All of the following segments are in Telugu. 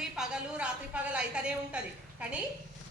రాత్రి పగలు అయితేనే ఉంటుంది, కానీ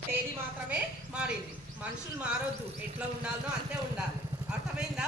తేదీ మాత్రమే మారింది. మనుషులు మారొద్దు, ఎట్లా ఉండాలో అంతే ఉండాలి. అర్థమైందా?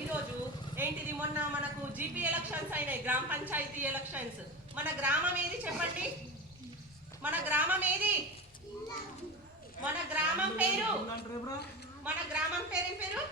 ఈరోజు ఏంటిది, మొన్న మనకు జీపీ ఎలక్షన్స్ అయినాయి, గ్రామ పంచాయతీ ఎలక్షన్స్. మన గ్రామం ఏది చెప్పండి? మన గ్రామం ఏది? మన గ్రామం పేరు ఏం పేరు?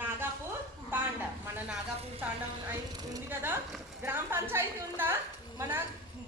నాగాపూర్ తాండా. మన నాగాపూర్ తాండా ఉంది కదా. గ్రామ పంచాయతీ ఉందా? మన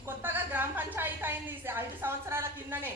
కొత్తగా గ్రామ పంచాయతీ అయింది 5 సంవత్సరాల కిందనే,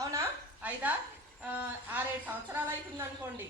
అవునా? 6-7 సంవత్సరాలు అవుతుంది అనుకోండి,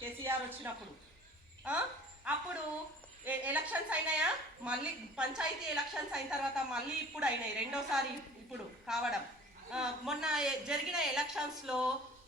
కేసీఆర్ వచ్చినప్పుడు. అప్పుడు ఎలక్షన్స్ అయినాయా? మళ్ళీ పంచాయతీ ఎలక్షన్స్ అయిన తర్వాత మళ్ళీ ఇప్పుడు అయినాయి, రెండోసారి ఇప్పుడు కావడం. మొన్న జరిగిన ఎలక్షన్స్లో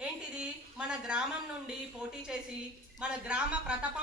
ఏంటిది, మన గ్రామం నుండి పోటీ చేసి మన గ్రామ ప్రథమ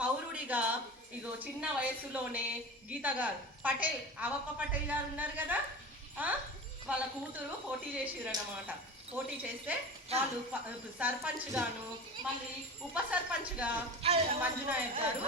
పౌరుడిగా ఇగో చిన్న వయస్సులోనే గీత గారు పటేల్, అవప్ప పటేల్ గారు ఉన్నారు కదా, వాళ్ళ కూతురు పోటీ చేసిరన్నమాట. పోటీ చేస్తే వాళ్ళు సర్పంచ్ గాను మళ్ళీ ఉప సర్పంచ్ గా మంజునాయక్ గారు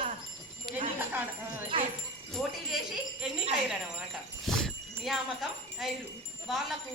పోటీ చేసి ఎన్నికయ్యారన్నమాట, నియామకం అయ్యారు. వాళ్లకు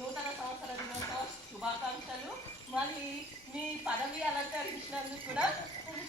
నూతన సంవత్సర దినోత్సవ శుభాకాంక్షలు. మళ్ళీ మీ పదవి అలంకరించినందుకు కూడా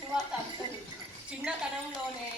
శుభాకాంక్షలు. చిన్నతనంలోనే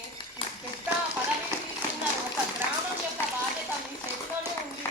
పెద్ద పదవి తీసుకున్నారు. ఒక గ్రామం యొక్క బాధ్యత మీ చేతిలోనే ఉంది.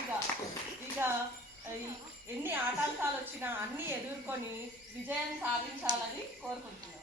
ఇక ఎన్ని ఆటంకాలు వచ్చినా అన్ని ఎదుర్కొని విజయం సాధించాలని కోరుకుంటున్నాను.